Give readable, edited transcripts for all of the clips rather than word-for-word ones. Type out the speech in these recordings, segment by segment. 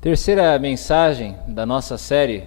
Terceira mensagem da nossa série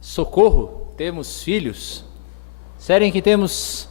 Socorro, Temos Filhos, série em que temos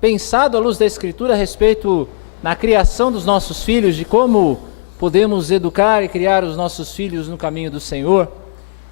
pensado à luz da Escritura a respeito na criação dos nossos filhos, de como podemos educar e criar os nossos filhos no caminho do Senhor.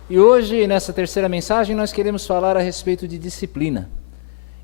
E hoje, nessa terceira mensagem, nós queremos falar a respeito de disciplina.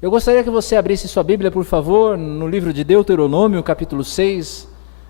Eu gostaria que você abrisse sua Bíblia, por favor, no livro de Deuteronômio, capítulo 6,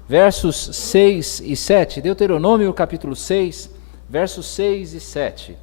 versos 6 e 7, Deuteronômio capítulo 6, versos 6 e 7.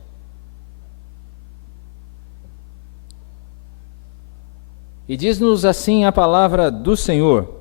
E diz-nos assim a palavra do Senhor: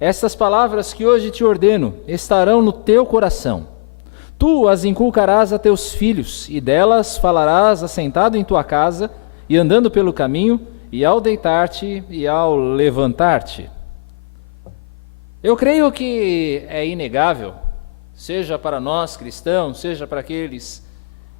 estas palavras que hoje te ordeno estarão no teu coração. Tu as inculcarás a teus filhos, e delas falarás assentado em tua casa, e andando pelo caminho, e ao deitar-te e ao levantar-te. Eu creio que é inegável, seja para nós cristãos, seja para aqueles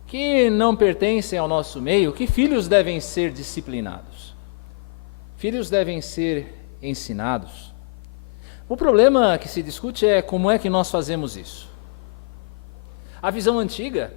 que não pertencem ao nosso meio, que filhos devem ser disciplinados. Filhos devem ser ensinados. O problema que se discute é como é que nós fazemos isso. A visão antiga,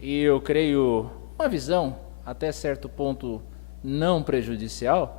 e eu creio uma visão até certo ponto não prejudicial,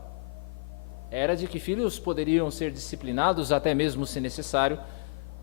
era de que filhos poderiam ser disciplinados, até mesmo se necessário,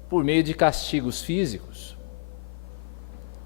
por meio de castigos físicos.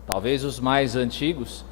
Talvez os mais antigos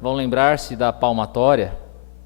vão lembrar-se da palmatória,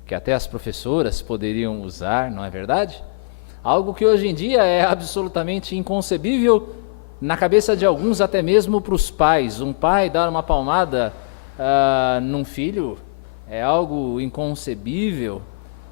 que até as professoras poderiam usar, não é verdade? Algo que hoje em dia é absolutamente inconcebível na cabeça de alguns, até mesmo para os pais. Um pai dar uma palmada num filho é algo inconcebível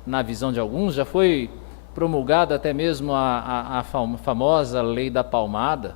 na visão de alguns. Já foi promulgada até mesmo a famosa lei da palmada.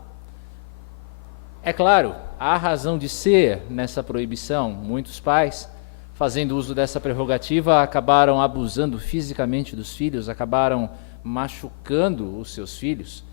É claro, há razão de ser nessa proibição. Muitos pais, fazendo uso dessa prerrogativa, acabaram abusando fisicamente dos filhos, acabaram machucando os seus filhos.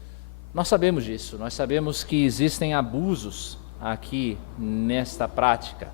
Nós sabemos disso, nós sabemos que existem abusos aqui nesta prática.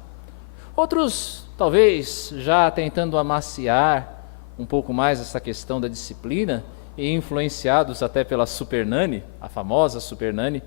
Outros, talvez, já tentando amaciar um pouco mais essa questão da disciplina, e influenciados até pela Super Nanny, a famosa Super Nanny,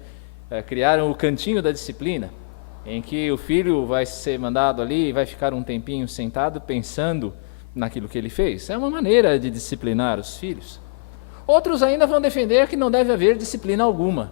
criaram o cantinho da disciplina, em que o filho vai ser mandado ali e vai ficar um tempinho sentado pensando naquilo que ele fez. É uma maneira de disciplinar os filhos. Outros ainda vão defender que não deve haver disciplina alguma.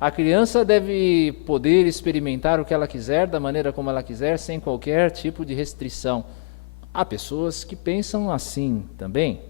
A criança deve poder experimentar o que ela quiser, da maneira como ela quiser, sem qualquer tipo de restrição. Há pessoas que pensam assim também.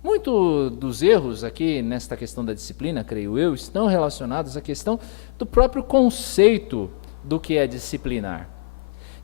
Muito dos erros aqui nesta questão da disciplina, creio eu, estão relacionados à questão do próprio conceito do que é disciplinar.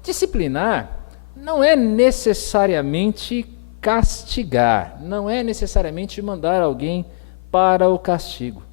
Disciplinar não é necessariamente castigar, não é necessariamente mandar alguém para o castigo.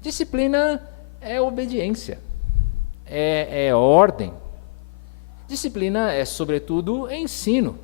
Disciplina é obediência, é ordem. Disciplina é, sobretudo, ensino.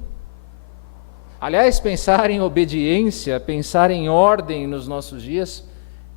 Aliás, pensar em obediência, pensar em ordem nos nossos dias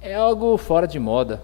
é algo fora de moda.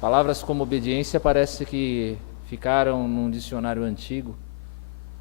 Palavras como obediência parece que ficaram num dicionário antigo,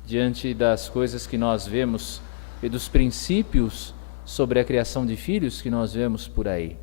diante das coisas que nós vemos e dos princípios sobre a criação de filhos que nós vemos por aí.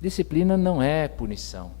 Disciplina não é punição.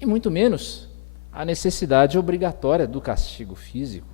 E muito menos a necessidade obrigatória do castigo físico.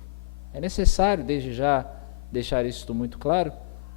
É necessário, desde já, deixar isso muito claro,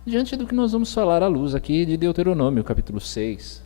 diante do que nós vamos falar à luz aqui de Deuteronômio, capítulo 6.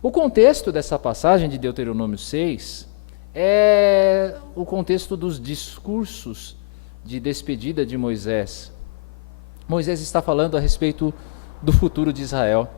O contexto dessa passagem de Deuteronômio 6 é o contexto dos discursos de despedida de Moisés. Moisés está falando a respeito do futuro de Israel.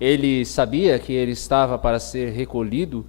Ele sabia que ele estava para ser recolhido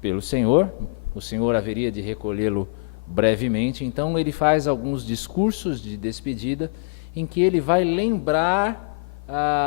pelo Senhor, o Senhor haveria de recolhê-lo brevemente, então ele faz alguns discursos de despedida em que ele vai lembrar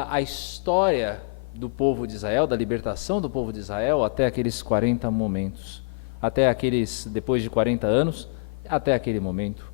a história do povo de Israel, da libertação do povo de Israel até aqueles 40 momentos, depois de 40 anos, até aquele momento.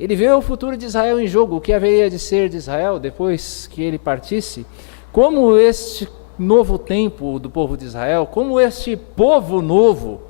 Ele vê o futuro de Israel em jogo, o que haveria de ser de Israel depois que ele partisse, como este novo tempo do povo de Israel, como este povo novo,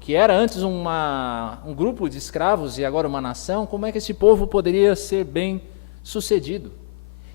que era antes um grupo de escravos e agora uma nação, como é que esse povo poderia ser bem sucedido?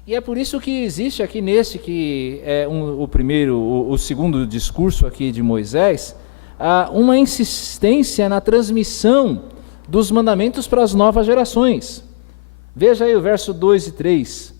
E é por isso que existe aqui nesse, que é o segundo discurso aqui de Moisés, uma insistência na transmissão dos mandamentos para as novas gerações. Veja aí o verso 2 e 3.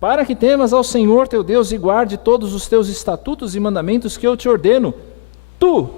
Para que temas ao Senhor teu Deus e guarde todos os teus estatutos e mandamentos que eu te ordeno, tu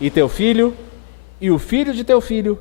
e teu filho, e o filho de teu filho,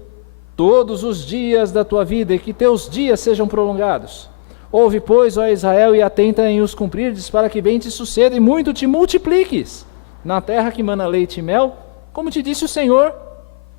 todos os dias da tua vida, e que teus dias sejam prolongados. Ouve, pois, ó Israel, e atenta em os cumprirdes, para que bem te suceda e muito te multipliques na terra que mana leite e mel, como te disse o Senhor,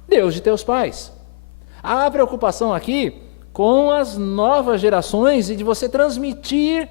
Deus de teus pais. Há preocupação aqui com as novas gerações e de você transmitir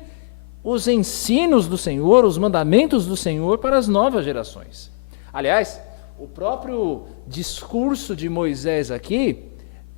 os ensinos do Senhor, os mandamentos do Senhor para as novas gerações. Aliás, o próprio discurso de Moisés aqui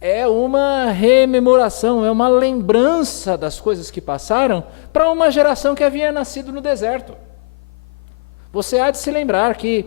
é uma rememoração, é uma lembrança das coisas que passaram para uma geração que havia nascido no deserto. Você há de se lembrar que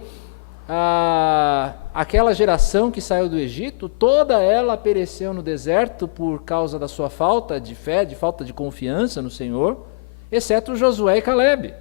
aquela geração que saiu do Egito, toda ela pereceu no deserto por causa da sua falta de fé, de falta de confiança no Senhor, exceto Josué e Calebe.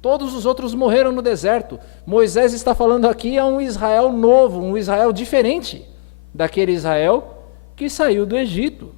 Todos os outros morreram no deserto. Moisés está falando aqui a um Israel novo, um Israel diferente daquele Israel que saiu do Egito.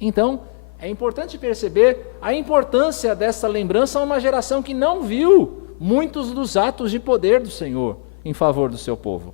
Então, é importante perceber a importância dessa lembrança a uma geração que não viu muitos dos atos de poder do Senhor em favor do seu povo.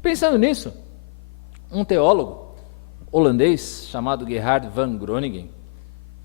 Pensando nisso, um teólogo holandês chamado Gerhard van Groningen,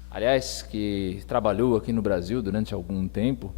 aliás, que trabalhou aqui no Brasil durante algum tempo,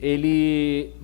ele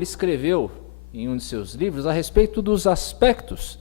escreveu em um de seus livros a respeito dos aspectos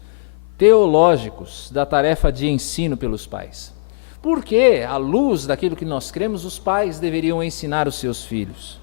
teológicos da tarefa de ensino pelos pais. Por que, à luz daquilo que nós cremos, os pais deveriam ensinar os seus filhos?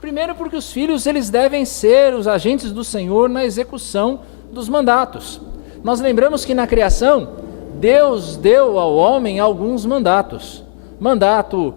Primeiro, porque os filhos eles devem ser os agentes do Senhor na execução dos mandatos. Nós lembramos que na criação, Deus deu ao homem alguns mandatos. Mandato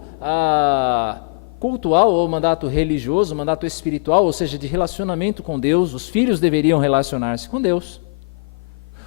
cultual ou mandato religioso, mandato espiritual, ou seja, de relacionamento com Deus. Os filhos deveriam relacionar-se com Deus.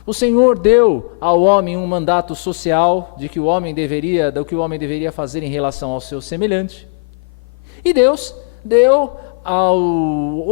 O Senhor deu ao homem um mandato social do que o homem deveria fazer em relação ao seu semelhante. E Deus deu ao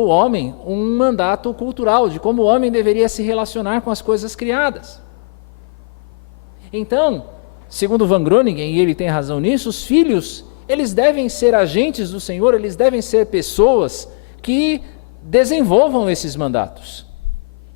homem um mandato cultural de como o homem deveria se relacionar com as coisas criadas. Então, segundo Van Groningen, e ele tem razão nisso, os filhos, eles devem ser agentes do Senhor, eles devem ser pessoas que desenvolvam esses mandatos.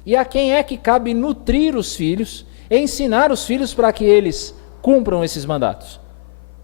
E a quem é que cabe nutrir os filhos, ensinar os filhos para que eles cumpram esses mandatos?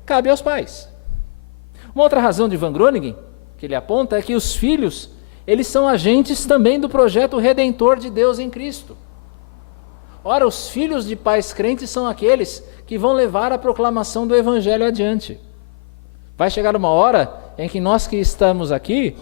Cabe aos pais. Uma outra razão de Van Groningen, que ele aponta, é que os filhos, eles são agentes também do projeto redentor de Deus em Cristo. Ora, os filhos de pais crentes são aqueles que vão levar a proclamação do Evangelho adiante. Vai chegar uma hora em que nós que estamos aqui,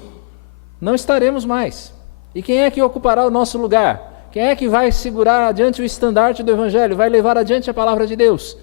não estaremos mais. E quem é que ocupará o nosso lugar? Quem é que vai segurar adiante o estandarte do Evangelho, vai levar adiante a palavra de Deus?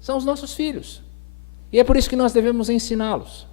São os nossos filhos. E é por isso que nós devemos ensiná-los.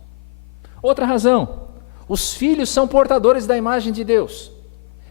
Outra razão, os filhos são portadores da imagem de Deus.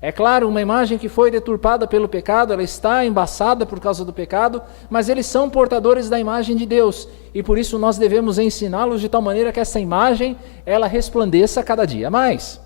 É claro, uma imagem que foi deturpada pelo pecado, ela está embaçada por causa do pecado, mas eles são portadores da imagem de Deus. E por isso nós devemos ensiná-los de tal maneira que essa imagem, ela resplandeça cada dia mais.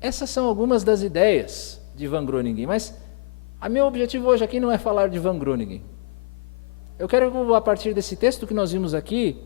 Essas são algumas das ideias de Van Groningen, mas o meu objetivo hoje aqui não é falar de Van Groningen. Eu quero, a partir desse texto que nós vimos aqui,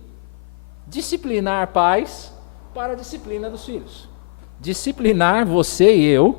disciplinar pais para a disciplina dos filhos. Disciplinar você e eu,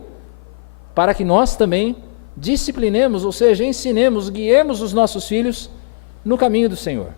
para que nós também disciplinemos, ou seja, ensinemos, guiemos os nossos filhos no caminho do Senhor.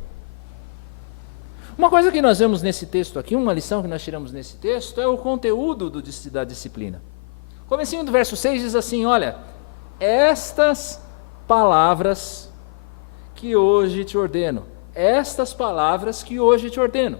Uma coisa que nós vemos nesse texto aqui, uma lição que nós tiramos nesse texto, é o conteúdo da disciplina. O comecinho do verso 6 diz assim, olha, estas palavras que hoje te ordeno, estas palavras que hoje te ordeno.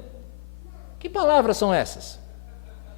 Que palavras são essas?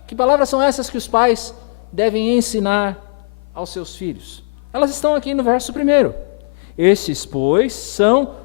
Que palavras são essas que os pais devem ensinar aos seus filhos? Elas estão aqui no verso 1. Estes, pois, são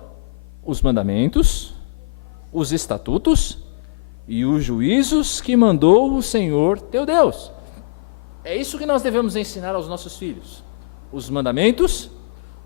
os mandamentos, os estatutos e os juízos que mandou o Senhor teu Deus. É isso que nós devemos ensinar aos nossos filhos: os mandamentos,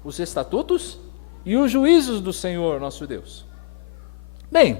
os estatutos e os juízos do Senhor nosso Deus. Bem,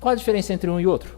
qual a diferença entre um e outro?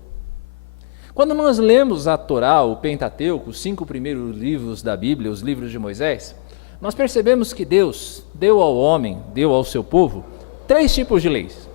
Quando nós lemos a Torá, o Pentateuco, os 5 primeiros livros da Bíblia, os livros de Moisés, nós percebemos que Deus deu ao homem, deu ao seu povo, 3 tipos de leis.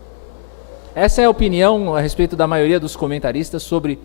Essa é a opinião a respeito da maioria dos comentaristas sobre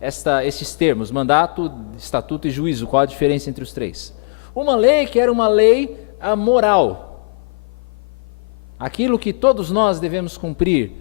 esses termos: mandato, estatuto e juízo. Qual a diferença entre os 3? Uma lei que era uma lei moral, aquilo que todos nós devemos cumprir,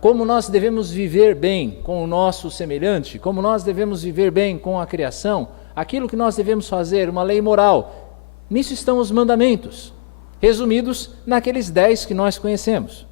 como nós devemos viver bem com o nosso semelhante, como nós devemos viver bem com a criação, aquilo que nós devemos fazer, uma lei moral. Nisso estão os mandamentos, resumidos naqueles 10 que nós conhecemos.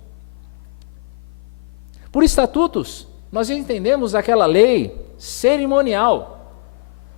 Por estatutos, nós entendemos aquela lei cerimonial.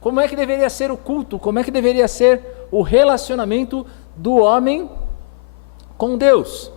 Como é que deveria ser o culto, como é que deveria ser o relacionamento do homem com Deus.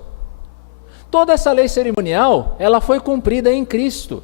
Toda essa lei cerimonial, ela foi cumprida em Cristo.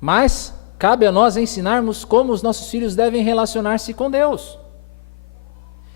Mas cabe a nós ensinarmos como os nossos filhos devem relacionar-se com Deus.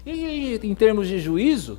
E em termos de juízo,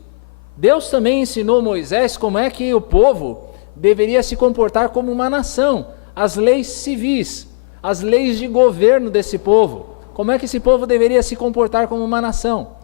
Deus também ensinou Moisés como é que o povo deveria se comportar como uma nação, as leis civis, as leis de governo desse povo, como é que esse povo deveria se comportar como uma nação.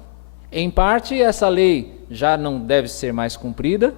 Em parte, essa lei já não deve ser mais cumprida,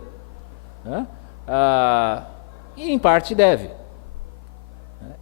né? E em parte deve.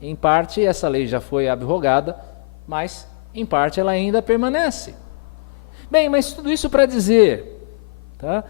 Em parte, essa lei já foi abrogada, mas em parte ela ainda permanece. Bem, mas tudo isso para dizer, tá?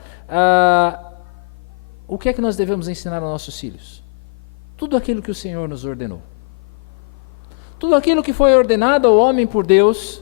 O que é que nós devemos ensinar aos nossos filhos? Tudo aquilo que o Senhor nos ordenou. Tudo aquilo que foi ordenado ao homem por Deus,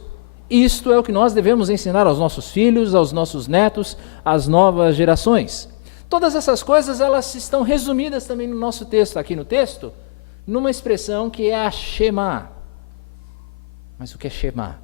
isto é o que nós devemos ensinar aos nossos filhos, aos nossos netos, às novas gerações. Todas essas coisas, elas estão resumidas também no nosso texto, aqui no texto, numa expressão que é a Shema. Mas o que é Shema?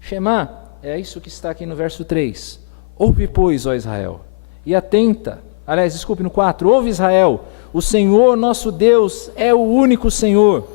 Shema é isso que está aqui no verso 3. Ouve, pois, ó Israel, e atenta. Aliás, desculpe, no 4. Ouve, Israel, o Senhor nosso Deus é o único Senhor.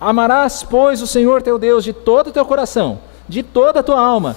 Amarás, pois, o Senhor teu Deus de todo o teu coração, de toda a tua alma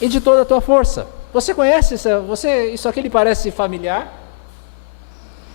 e de toda a tua força. Você conhece isso aqui lhe parece familiar?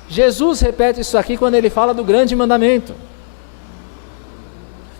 Jesus repete isso aqui quando ele fala do grande mandamento.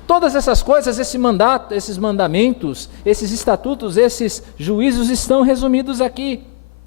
Todas essas coisas, esses mandamentos, esses estatutos, esses juízos estão resumidos aqui,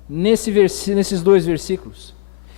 nesses 2 versículos.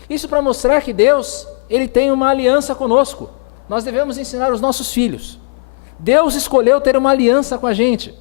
Isso para mostrar que Deus, Ele tem uma aliança conosco. Nós devemos ensinar os nossos filhos. Deus escolheu ter uma aliança com a gente.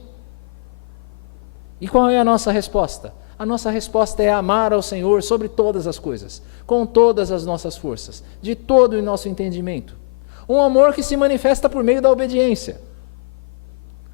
E qual é a nossa resposta? A nossa resposta é amar ao Senhor sobre todas as coisas, com todas as nossas forças, de todo o nosso entendimento. Um amor que se manifesta por meio da obediência.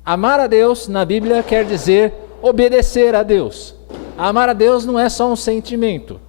Amar a Deus, na Bíblia, quer dizer obedecer a Deus. Amar a Deus não é só um sentimento.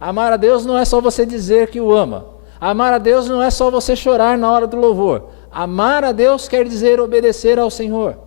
Amar a Deus não é só você dizer que o ama. Amar a Deus não é só você chorar na hora do louvor. Amar a Deus quer dizer obedecer ao Senhor.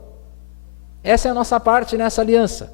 Essa é a nossa parte nessa aliança.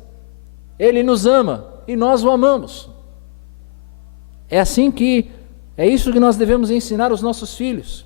Ele nos ama e nós o amamos. É isso que nós devemos ensinar aos nossos filhos.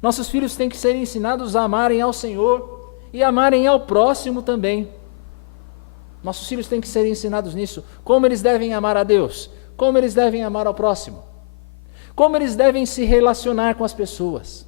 Nossos filhos têm que ser ensinados a amarem ao Senhor e amarem ao próximo também. Nossos filhos têm que ser ensinados nisso. Como eles devem amar a Deus, como eles devem amar ao próximo, como eles devem se relacionar com as pessoas,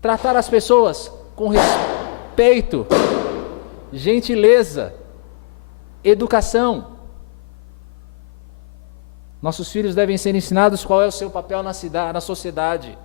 tratar as pessoas com respeito, gentileza, educação. Nossos filhos devem ser ensinados qual é o seu papel na sociedade.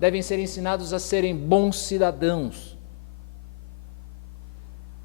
Devem ser ensinados a serem bons cidadãos,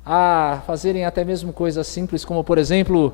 a fazerem até mesmo coisas simples como, por exemplo,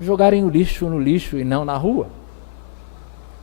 jogarem o lixo no lixo e não na rua.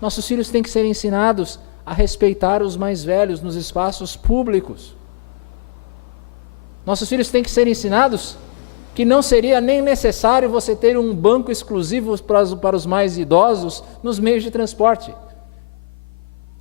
Nossos filhos têm que ser ensinados a respeitar os mais velhos nos espaços públicos. Nossos filhos têm que ser ensinados que não seria nem necessário você ter um banco exclusivo para os mais idosos nos meios de transporte.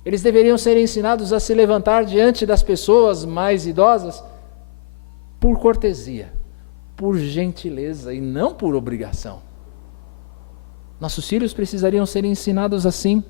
Eles deveriam ser ensinados a se levantar diante das pessoas mais idosas por cortesia, por gentileza e não por obrigação. Nossos filhos precisariam ser ensinados assim.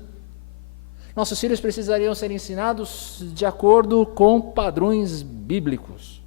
Nossos filhos precisariam ser ensinados de acordo com padrões bíblicos,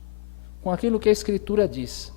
com aquilo que a Escritura diz.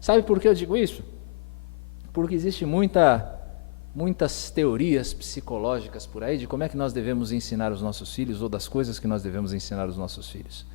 Sabe por que eu digo isso? Porque existe muitas teorias psicológicas por aí de como é que nós devemos ensinar os nossos filhos ou das coisas que nós devemos ensinar os nossos filhos.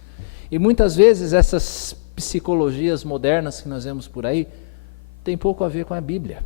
E muitas vezes essas psicologias modernas que nós vemos por aí têm pouco a ver com a Bíblia.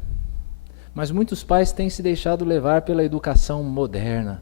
Mas muitos pais têm se deixado levar pela educação moderna,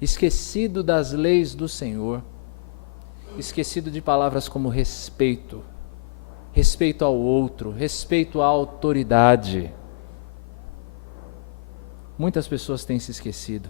esquecido das leis do Senhor, esquecido de palavras como respeito, respeito ao outro, respeito à autoridade. Muitas pessoas têm se esquecido.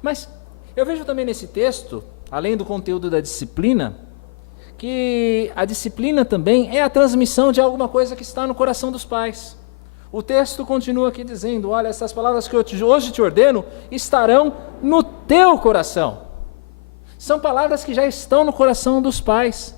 Mas eu vejo também nesse texto, além do conteúdo da disciplina, que a disciplina também é a transmissão de alguma coisa que está no coração dos pais. O texto continua aqui dizendo: olha, essas palavras que eu hoje te ordeno estarão no teu coração. São palavras que já estão no coração dos pais.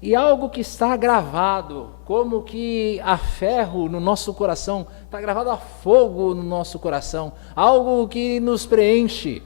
E algo que está gravado, como que a ferro no nosso coração, está gravado a fogo no nosso coração, algo que nos preenche.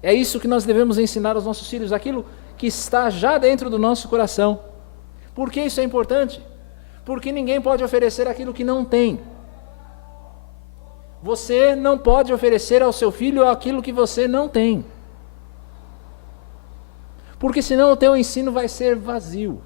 É isso que nós devemos ensinar aos nossos filhos, aquilo que está já dentro do nosso coração. Por que isso é importante? Porque ninguém pode oferecer aquilo que não tem. Você não pode oferecer ao seu filho aquilo que você não tem. Porque senão o teu ensino vai ser vazio.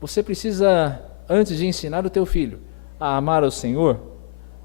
Você precisa, antes de ensinar o teu filho a amar ao Senhor,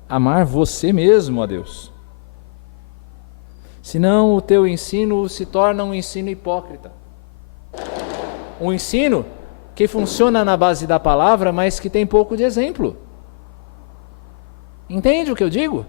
amar você mesmo a Deus. Senão o teu ensino se torna um ensino hipócrita. Um ensino que funciona na base da palavra, mas que tem pouco de exemplo. Entende o que eu digo?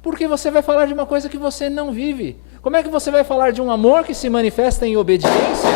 Porque você vai falar de uma coisa que você não vive. Como é que você vai falar de um amor que se manifesta em obediência,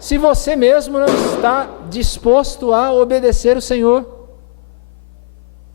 se você mesmo não está disposto a obedecer o Senhor?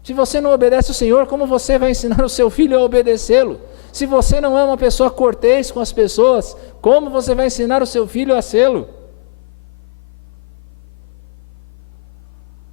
Se você não obedece o Senhor, como você vai ensinar o seu filho a obedecê-lo? Se você não é uma pessoa cortês com as pessoas, como você vai ensinar o seu filho a sê-lo?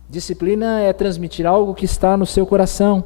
Disciplina é transmitir algo que está no seu coração.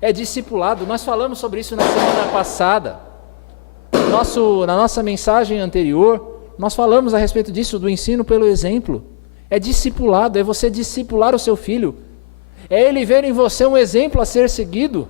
É discipulado. Nós falamos sobre isso na semana passada. Na nossa mensagem anterior, nós falamos a respeito disso, do ensino pelo exemplo. É discipulado, é você discipular o seu filho. É ele ver em você um exemplo a ser seguido.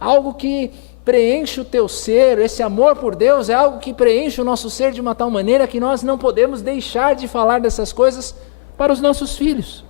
Algo que preenche o teu ser, esse amor por Deus é algo que preenche o nosso ser de uma tal maneira que nós não podemos deixar de falar dessas coisas para os nossos filhos.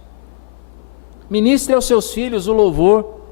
Ministre aos seus filhos o louvor.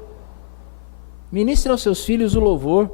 Ministre aos seus filhos o louvor.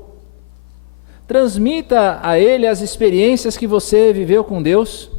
Transmita a ele as experiências que você viveu com Deus.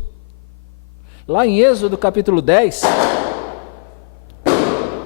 Lá em Êxodo capítulo 10,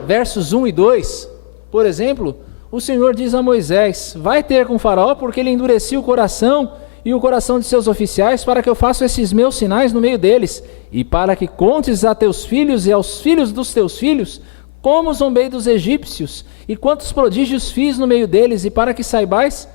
versos 1 e 2, por exemplo, o Senhor diz a Moisés: vai ter com Faraó, porque ele endureceu o coração e o coração de seus oficiais, para que eu faça esses meus sinais no meio deles, e para que contes a teus filhos e aos filhos dos teus filhos, como zombei dos egípcios, e quantos prodígios fiz no meio deles, e para que saibais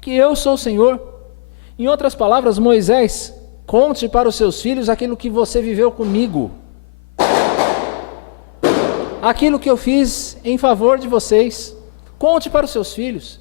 que eu sou o Senhor. Em outras palavras, Moisés, conte para os seus filhos aquilo que você viveu comigo, aquilo que eu fiz em favor de vocês. Conte para os seus filhos.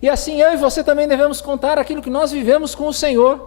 E assim eu e você também devemos contar aquilo que nós vivemos com o Senhor,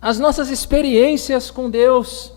as nossas experiências com Deus,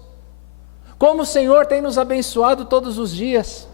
como o Senhor tem nos abençoado todos os dias,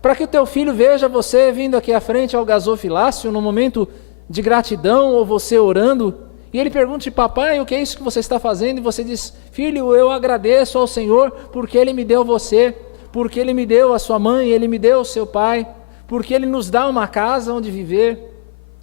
para que o teu filho veja você vindo aqui à frente ao gasofilácio no momento de gratidão, ou você orando, e ele pergunte: papai, o que é isso que você está fazendo? E você diz: filho, eu agradeço ao Senhor porque Ele me deu você, porque Ele me deu a sua mãe, Ele me deu o seu pai, porque Ele nos dá uma casa onde viver.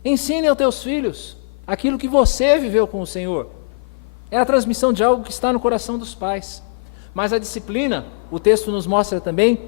Ensine aos teus filhos aquilo que você viveu com o Senhor. É a transmissão de algo que está no coração dos pais. Mas a disciplina, o texto nos mostra também,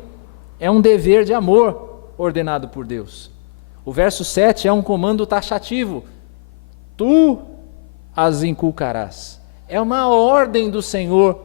é um dever de amor ordenado por Deus. O verso 7 é um comando taxativo: tu as inculcarás. É uma ordem do Senhor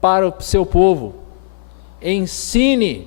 para o seu povo. Ensine,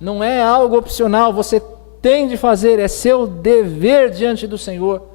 não é algo opcional, você tem de fazer, é seu dever diante do Senhor.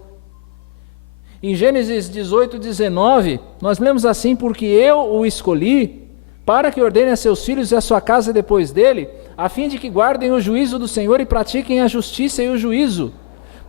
Em Gênesis 18, 19, nós lemos assim: porque eu o escolhi para que ordene a seus filhos e a sua casa depois dele, a fim de que guardem o juízo do Senhor e pratiquem a justiça e o juízo,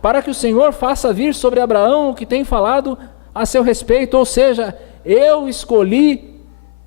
para que o Senhor faça vir sobre Abraão o que tem falado a seu respeito, ou seja, eu escolhi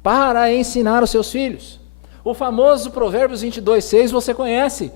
para ensinar os seus filhos. O famoso Provérbios 22:6 você conhece,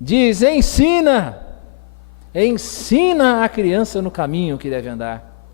diz: ensina a criança no caminho que deve andar.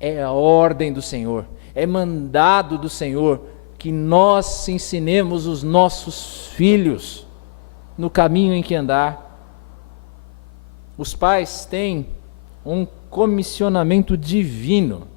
É a ordem do Senhor, é mandado do Senhor que nós ensinemos os nossos filhos no caminho em que andar. Os pais têm um comissionamento divino.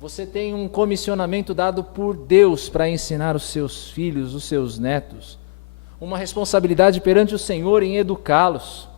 Você tem um comissionamento dado por Deus para ensinar os seus filhos, os seus netos. Uma responsabilidade perante o Senhor em educá-los.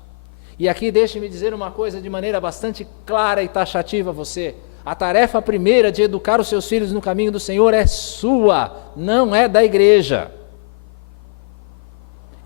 E aqui deixe-me dizer uma coisa de maneira bastante clara e taxativa a você. A tarefa primeira de educar os seus filhos no caminho do Senhor é sua, não é da igreja.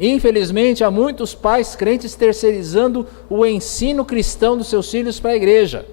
Infelizmente, há muitos pais crentes terceirizando o ensino cristão dos seus filhos para a igreja.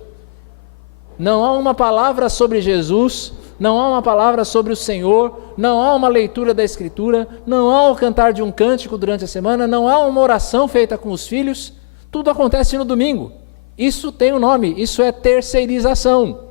Não há uma palavra sobre Jesus, não há uma palavra sobre o Senhor, não há uma leitura da Escritura, não há o cantar de um cântico durante a semana, não há uma oração feita com os filhos, tudo acontece no domingo. Isso tem um nome, isso é terceirização.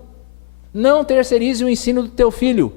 Não terceirize o ensino do teu filho.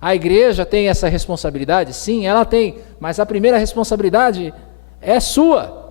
A igreja tem essa responsabilidade? Sim, ela tem, mas a primeira responsabilidade é sua.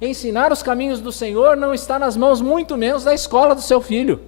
Ensinar os caminhos do Senhor não está nas mãos, muito menos da escola do seu filho,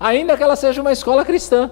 ainda que ela seja uma escola cristã.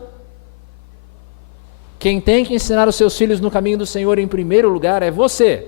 Quem tem que ensinar os seus filhos no caminho do Senhor em primeiro lugar é você.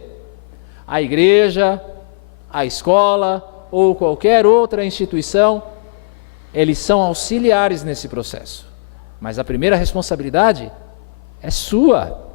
A igreja, a escola ou qualquer outra instituição, eles são auxiliares nesse processo, mas a primeira responsabilidade é sua.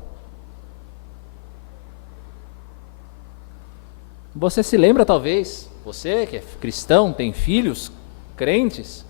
Você se lembra talvez, você que é cristão, tem filhos crentes,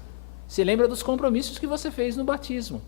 se lembra dos compromissos que você fez no batismo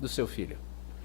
do seu filho.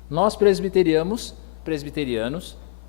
Nós presbiterianos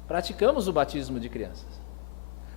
praticamos o batismo de crianças.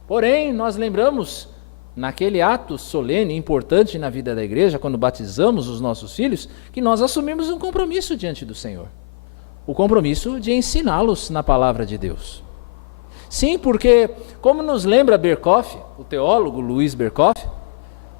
Porém, nós lembramos, naquele ato solene, importante na vida da igreja, quando batizamos os nossos filhos, que nós assumimos um compromisso diante do Senhor. O compromisso de ensiná-los na palavra de Deus. Sim, porque, como nos lembra Berkhof, o teólogo Luiz Berkhof,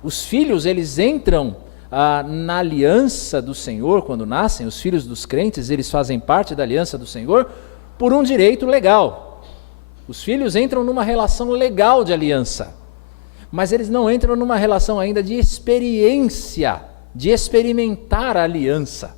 os filhos, eles entram na aliança do Senhor quando nascem, os filhos dos crentes, eles fazem parte da aliança do Senhor por um direito legal. Os filhos entram numa relação legal de aliança, mas eles não entram numa relação ainda de experiência, de experimentar a aliança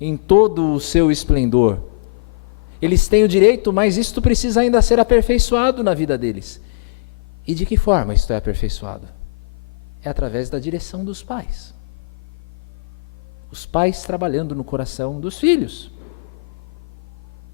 em todo o seu esplendor. Eles têm o direito, mas isto precisa ainda ser aperfeiçoado na vida deles. E de que forma isto é aperfeiçoado? É através da direção dos pais. Os pais trabalhando no coração dos filhos.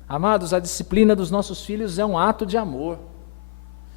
Amados, a disciplina dos nossos filhos é um ato de amor.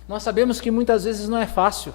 Nós sabemos que muitas vezes não é fácil.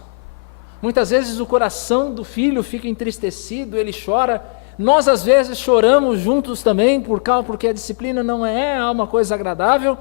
Muitas vezes o coração do filho fica entristecido, ele chora. Nós às vezes choramos juntos também, porque a disciplina não é uma coisa agradável,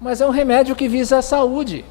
mas é um remédio que visa a saúde.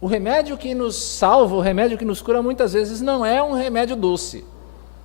O remédio que nos salva, o remédio que nos cura, muitas vezes não é um remédio doce.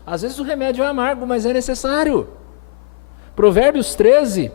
Às vezes o remédio é amargo, mas é necessário. Provérbios 13,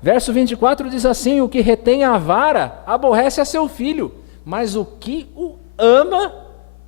verso 24 diz assim: o que retém a vara aborrece a seu filho, mas o que o ama,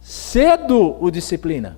cedo o disciplina.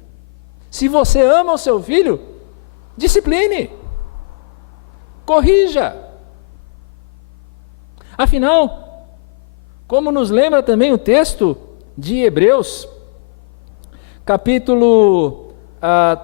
Se você ama o seu filho, discipline, corrija. Afinal, como nos lembra também o texto de Hebreus, capítulo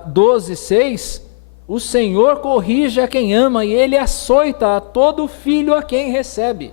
12, 6, o Senhor corrige a quem ama e Ele açoita a todo filho a quem recebe.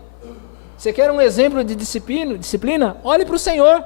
Você quer um exemplo de disciplina? Olhe para o Senhor.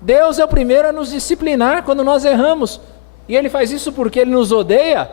Deus é o primeiro a nos disciplinar quando nós erramos. E Ele faz isso porque Ele nos odeia?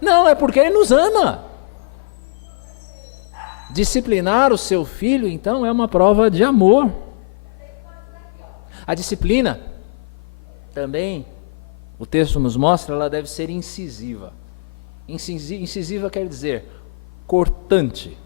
Não, é porque Ele nos ama. Disciplinar o seu filho, então, é uma prova de amor. A disciplina, também, o texto nos mostra, ela deve ser incisiva. Incisiva quer dizer cortante,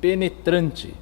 penetrante,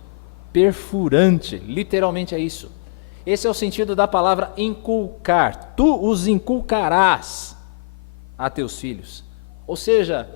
perfurante, literalmente é isso. Esse é o sentido da palavra inculcar. Tu os inculcarás a teus filhos. Ou seja,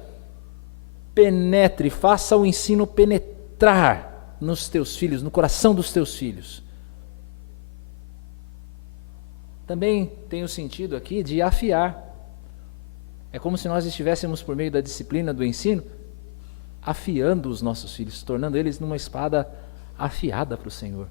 penetre, faça o ensino penetrar nos teus filhos, no coração dos teus filhos. Também tem o sentido aqui de afiar. É como se nós estivéssemos, por meio da disciplina do ensino, afiando os nossos filhos, tornando eles numa espada afiada para o Senhor.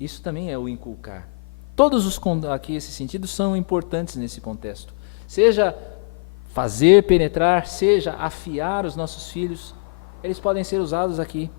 Isso também é o inculcar. Todos os aqui esses sentidos são importantes nesse contexto. Seja fazer penetrar, seja afiar os nossos filhos, eles podem ser usados aqui.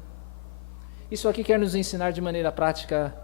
Isso aqui quer nos ensinar de maneira prática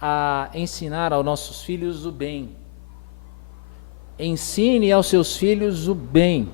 a ensinar aos nossos filhos o bem. Ensine aos seus filhos o bem.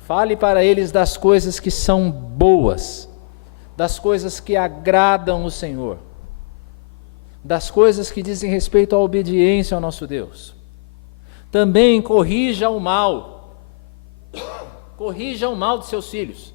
Fale para eles das coisas que são boas, das coisas que agradam o Senhor, das coisas que dizem respeito à obediência ao nosso Deus. Também corrija o mal. Corrija o mal de seus filhos.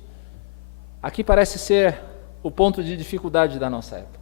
Aqui parece ser o ponto de dificuldade da nossa época.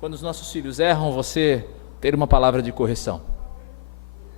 Quando os nossos filhos erram, você ter uma palavra de correção.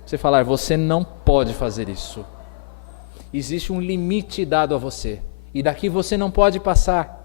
Você falar, você não pode fazer isso. Existe um limite dado a você, e daqui você não pode passar.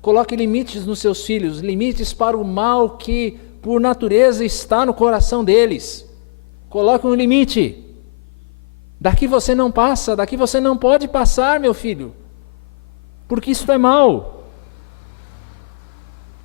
Coloque limites nos seus filhos, limites para o mal que por natureza está no coração deles. Coloque um limite. Daqui você não passa, daqui você não pode passar, meu filho, porque isso é mal.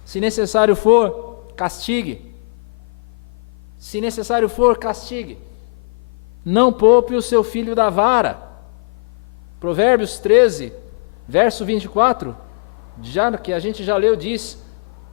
Se necessário for, castigue. Se necessário for, castigue. Não poupe o seu filho da vara. Provérbios 13, verso 24, que a gente já leu, diz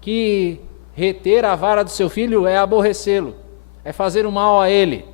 que reter a vara do seu filho é aborrecê-lo, é fazer o mal a ele.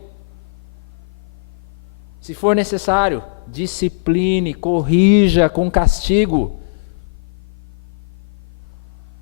Se for necessário, discipline, corrija com castigo.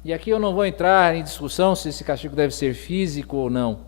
E aqui eu não vou entrar em discussão se esse castigo deve ser físico ou não.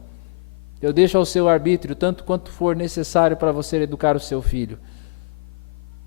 Eu deixo ao seu arbítrio, tanto quanto for necessário para você educar o seu filho.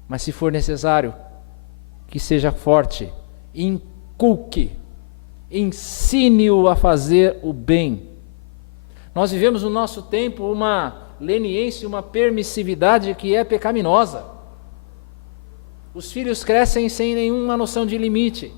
Mas se for necessário, que seja forte, inculque, ensine-o a fazer o bem. Nós vivemos no nosso tempo uma leniência, uma permissividade que é pecaminosa. Os filhos crescem sem nenhuma noção de limite,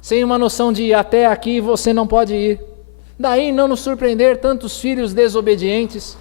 sem uma noção de até aqui você não pode ir. Daí não nos surpreender tantos filhos desobedientes,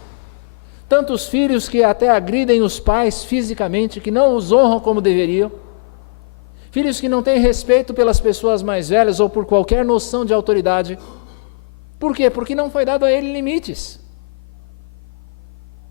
tantos filhos que até agridem os pais fisicamente, que não os honram como deveriam, filhos que não têm respeito pelas pessoas mais velhas ou por qualquer noção de autoridade. Por quê? Porque não foi dado a ele limites.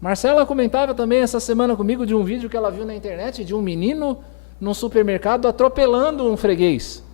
Marcela comentava também essa semana comigo de um vídeo que ela viu na internet de um menino num supermercado atropelando um freguês.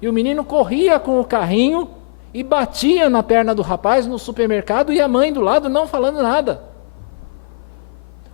E o menino corria com o carrinho e batia na perna do rapaz no supermercado e a mãe do lado não falando nada.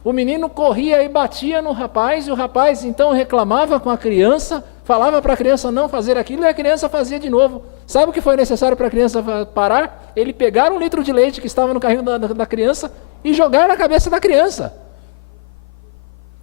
O menino corria e batia no rapaz e o rapaz então reclamava com a criança, falava para a criança não fazer aquilo e a criança fazia de novo. Sabe o que foi necessário para a criança parar? Ele pegar 1 litro de leite que estava no carrinho da criança e jogar na cabeça da criança.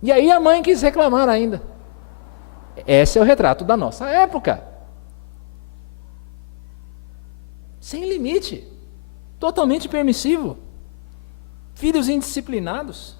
E aí a mãe quis reclamar ainda. Esse é o retrato da nossa época. Sem limite, totalmente permissivo, filhos indisciplinados.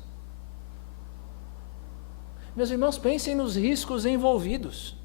Meus irmãos, pensem nos riscos envolvidos.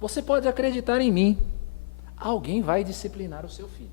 Você pode acreditar em mim, alguém vai disciplinar o seu filho.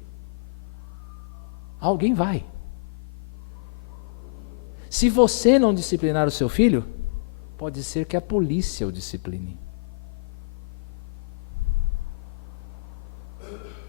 Alguém vai. Se você não disciplinar o seu filho, pode ser que a polícia o discipline.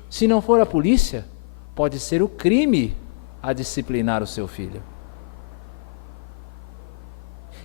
Se não for a polícia, pode ser o crime a disciplinar o seu filho.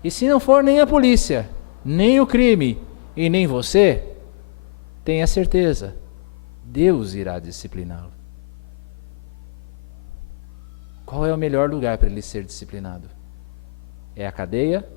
E se não for nem a polícia, nem o crime e nem você, tenha certeza, Deus irá discipliná-lo. Qual é o melhor lugar para ele ser disciplinado? É a cadeia?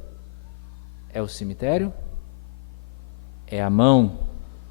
É o cemitério? É a mão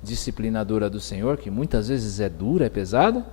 disciplinadora do Senhor, que muitas vezes é dura, é pesada?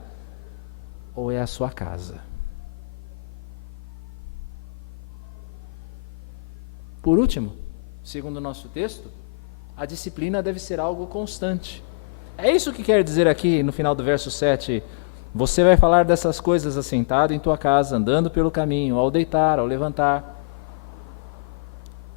Ou é a sua casa? Por último, segundo o nosso texto, a disciplina deve ser algo constante. É isso que quer dizer aqui no final do verso 7. Você vai falar dessas coisas assentado em tua casa, andando pelo caminho, ao deitar, ao levantar.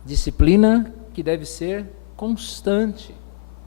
Disciplina que deve ser constante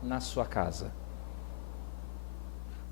na sua casa.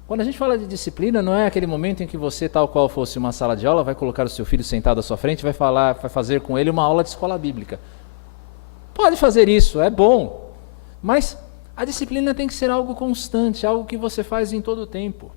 Quando a gente fala de disciplina, não é aquele momento em que você, tal qual fosse uma sala de aula, vai colocar o seu filho sentado à sua frente e vai fazer com ele uma aula de escola bíblica. Pode fazer isso, é bom, mas a disciplina tem que ser algo constante, algo que você faz em todo o tempo.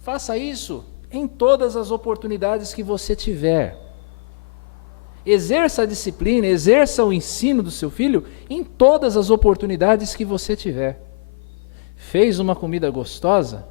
Faça isso em todas as oportunidades que você tiver. Exerça a disciplina, exerça o ensino do seu filho em todas as oportunidades que você tiver. Fez uma comida gostosa?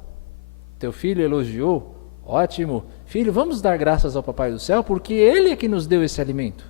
Teu filho elogiou? Ótimo. Filho, vamos dar graças ao Papai do Céu, porque Ele é que nos deu esse alimento.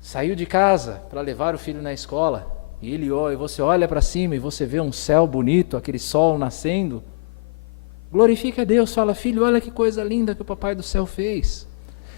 Saiu de casa para levar o filho na escola, e você olha para cima e você vê um céu bonito, aquele sol nascendo. Glorifica a Deus, fala: filho, olha que coisa linda que o Papai do Céu fez.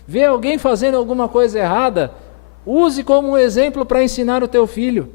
Vê alguém fazendo alguma coisa errada, use como um exemplo para ensinar o teu filho.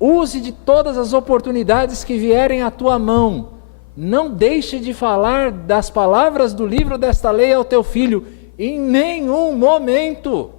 Use de todas as oportunidades que vierem à tua mão. Não deixe de falar das palavras do livro desta lei ao teu filho, em nenhum momento.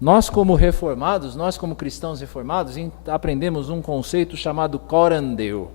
Nós como reformados, nós como cristãos reformados, aprendemos um conceito chamado corandeu.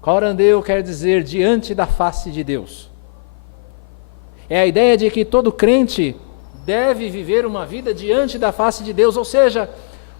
Corandeu quer dizer diante da face de Deus. É a ideia de que todo crente deve viver uma vida diante da face de Deus, ou seja,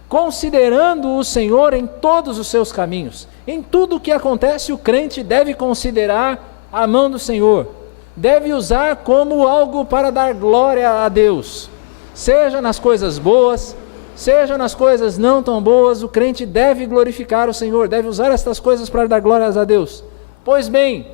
considerando o Senhor em todos os seus caminhos. Em tudo o que acontece, o crente deve considerar a mão do Senhor, deve usar como algo para dar glória a Deus. Seja nas coisas boas, seja nas coisas não tão boas, o crente deve glorificar o Senhor, deve usar estas coisas para dar glórias a Deus. Pois bem,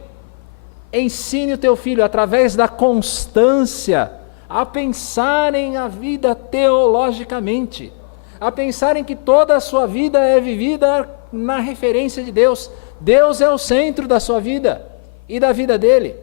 ensine o teu filho, através da constância, a pensarem a vida teologicamente, a pensarem que toda a sua vida é vivida na referência de Deus. Deus é o centro da sua vida e da vida dele.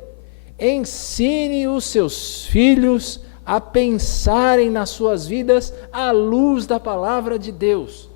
Ensine os seus filhos a pensarem nas suas vidas à luz da palavra de Deus.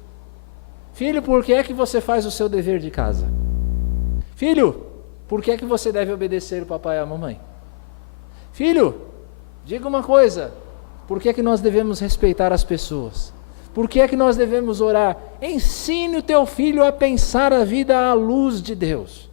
Filho, por que é que você faz o seu dever de casa? Filho, por que é que você deve obedecer o papai e a mamãe? Filho, diga uma coisa, por que é que nós devemos respeitar as pessoas? Por que é que nós devemos orar? Ensine o teu filho a pensar a vida à luz de Deus.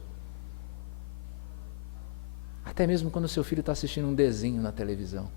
Até mesmo quando o seu filho está assistindo um desenho na televisão.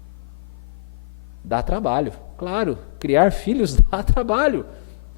Dá trabalho, claro, criar filhos dá trabalho,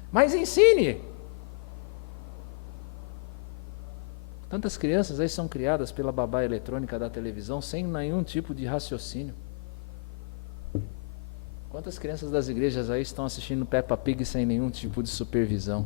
mas ensine. Tantas crianças aí são criadas pela babá eletrônica da televisão sem nenhum tipo de raciocínio. Quantas crianças das igrejas aí estão assistindo Peppa Pig sem nenhum tipo de supervisão?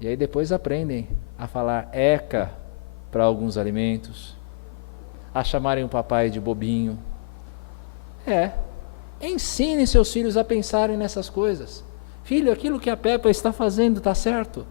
E aí depois aprendem a falar eca para alguns alimentos, a chamarem o papai de bobinho. Ensine seus filhos a pensarem nessas coisas. Filho, aquilo que a Peppa está fazendo está certo?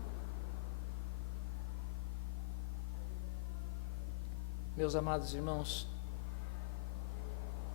Meus amados irmãos,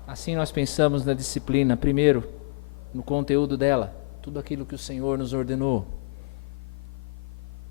assim nós pensamos na disciplina, primeiro, no conteúdo dela, tudo aquilo que o Senhor nos ordenou.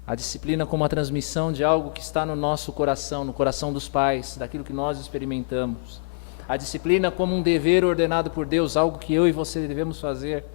A disciplina como a transmissão de algo que está no nosso coração, no coração dos pais, daquilo que nós experimentamos. A disciplina como um dever ordenado por Deus, algo que eu e você devemos fazer.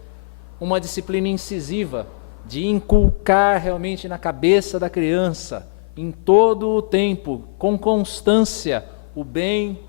Uma disciplina incisiva, de inculcar realmente na cabeça da criança, em todo o tempo, com constância, o bem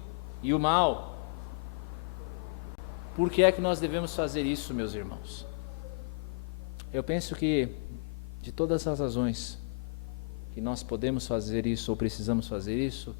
e o mal. Por que é que nós devemos fazer isso, meus irmãos? Eu penso que, de todas as razões que nós podemos fazer isso ou precisamos fazer isso,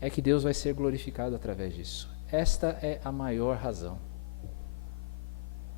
é que Deus vai ser glorificado através disso. Esta é a maior razão.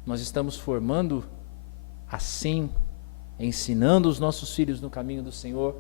Nós estamos formando assim, ensinando os nossos filhos no caminho do Senhor,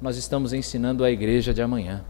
nós estamos ensinando a igreja de amanhã.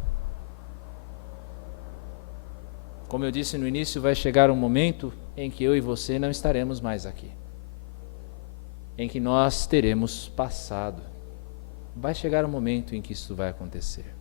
Como eu disse no início, vai chegar um momento em que eu e você não estaremos mais aqui, em que nós teremos passado. Vai chegar um momento em que isso vai acontecer.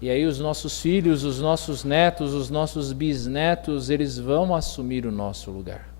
E aí os nossos filhos, os nossos netos, os nossos bisnetos, eles vão assumir o nosso lugar.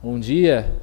Um dia,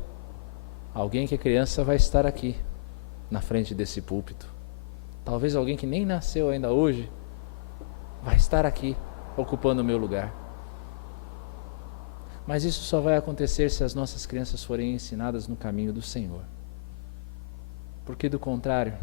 alguém que é criança vai estar aqui, na frente desse púlpito. Talvez alguém que nem nasceu ainda hoje, vai estar aqui, ocupando o meu lugar. Mas isso só vai acontecer se as nossas crianças forem ensinadas no caminho do Senhor. Porque do contrário,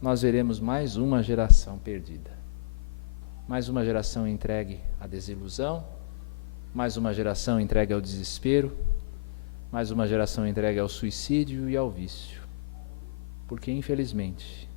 nós veremos mais uma geração perdida. Mais uma geração entregue à desilusão, mais uma geração entregue ao desespero, mais uma geração entregue ao suicídio e ao vício. Porque infelizmente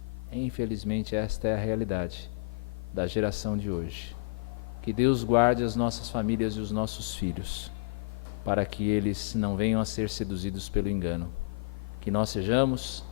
esta é a realidade da geração de hoje. Que Deus guarde as nossas famílias e os nossos filhos, para que eles não venham a ser seduzidos pelo engano. Que nós sejamos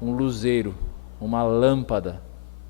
um luzeiro, uma lâmpada,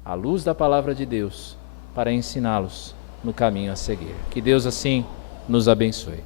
à luz da palavra de Deus, para ensiná-los no caminho a seguir. Que Deus assim nos abençoe.